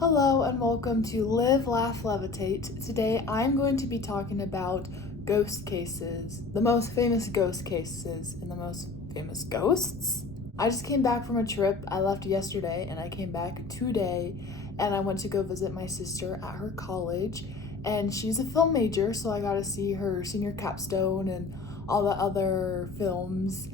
Hello and welcome to Live, Laugh, Levitate. Today I'm going to be talking about ghost cases, the most famous ghost cases and the most famous ghosts. I just came back from a trip. I left yesterday and I came back today and I went to go visit my sister at her college, and she's a film major, so I got to see her senior capstone and all the other films.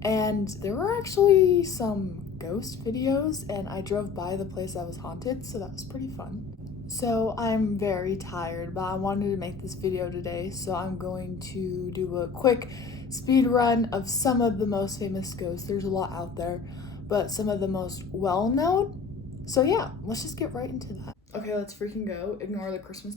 And there were actually some ghost videos, and I drove by the place that was haunted, so that was pretty fun. So I'm very tired, but I wanted to make this video today, so I'm going to do a quick speed run of some of the most famous ghosts. There's a lot out there, but some of the most well-known. So yeah, let's just get right into that. Okay, let's freaking go. Ignore the Christmas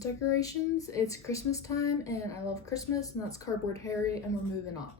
decorations. It's Christmas time, and I love Christmas, and that's Cardboard Harry, and we're moving on.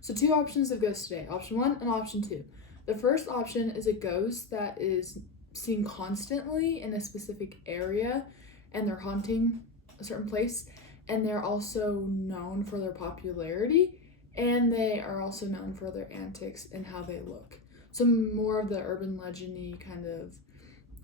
So two options of ghosts today, option 1 and option 2. The first option is a ghost that is seen constantly in a specific area and they're haunting a certain place, and they're also known for their popularity, and they are also known for their antics and how they look. So more of the urban legend-y kind of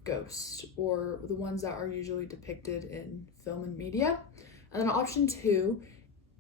ghost, or the ones that are usually depicted in film and media. And then option 2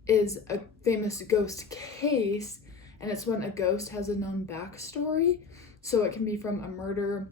is a famous ghost case, and it's when a ghost has a known backstory. So it can be from a murder,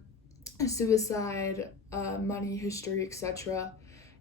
a suicide, money history, etc.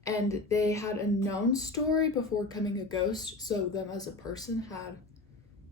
And they had a known story before becoming a ghost, so them as a person had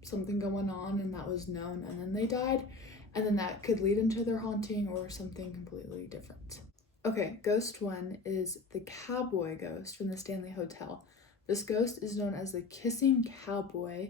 something going on and that was known, and then they died, and then that could lead into their haunting or something completely different. Okay, ghost 1 is the cowboy ghost from the Stanley Hotel. This ghost is known as the Kissing Cowboy,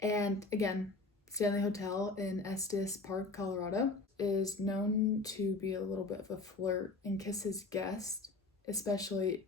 and again, Stanley Hotel in Estes Park, Colorado, is known to be a little bit of a flirt and kiss his guest, especially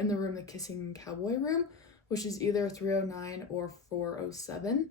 in the room, the Kissing Cowboy room, which is either 309 or 407.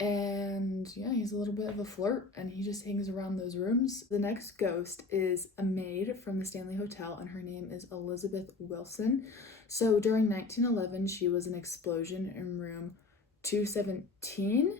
And yeah, he's a little bit of a flirt and he just hangs around those rooms. The next ghost is a maid from the Stanley Hotel, and her name is Elizabeth Wilson. So during 1911, she was an explosion in room 217,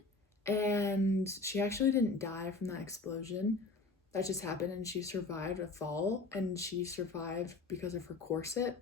and she actually didn't die from that explosion. That just happened, and she survived a fall, and she survived because of her corset,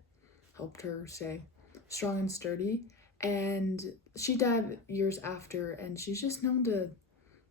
helped her stay strong and sturdy. And she died years after, and she's just known to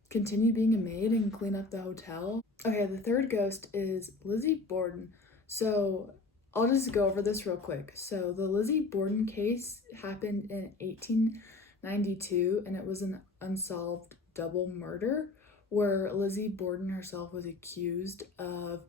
continue being a maid and clean up the hotel. Okay, the third ghost is Lizzie Borden. So I'll just go over this real quick. So the Lizzie Borden case happened in 1892, and it was an unsolved double murder where Lizzie Borden herself was accused of,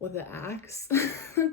with an axe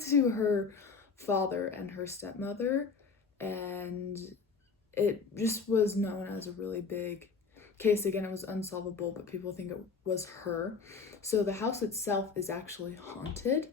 to her father and her stepmother, and it just was known as a really big case. Again, it was unsolvable, but people think it was her. So the house itself is actually haunted,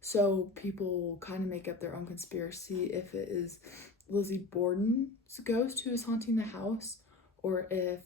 so people kind of make up their own conspiracy if it is Lizzie Borden's ghost who is haunting the house, or if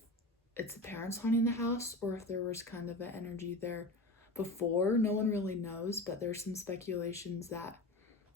it's the parents haunting the house, or if there was kind of an energy there before. No one really knows, but there's some speculations that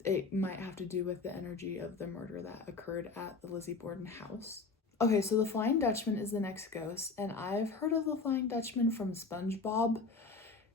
it might have to do with the energy of the murder that occurred at the Lizzie Borden house. Okay, so the Flying Dutchman is the next ghost, and I've heard of the Flying Dutchman from SpongeBob.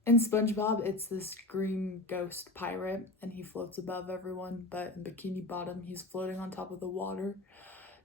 In SpongeBob, it's this green ghost pirate, and he floats above everyone, but in Bikini Bottom, he's floating on top of the water.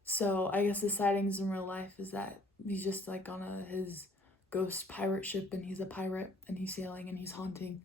So I guess the sightings in real life is that he's just like on his ghost pirate ship, and he's a pirate, and he's sailing, and he's haunting.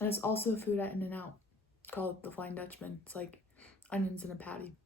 And it's also food at In-N-Out called the Flying Dutchman. It's like onions in a patty.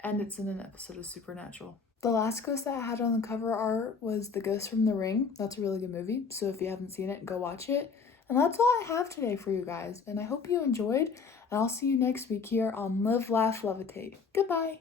And it's in an episode of Supernatural. The last ghost that I had on the cover art was the Ghost from the Ring. That's a really good movie, so if you haven't seen it, go watch it. And that's all I have today for you guys, and I hope you enjoyed, and I'll see you next week here on Live, Laugh, Levitate. Goodbye!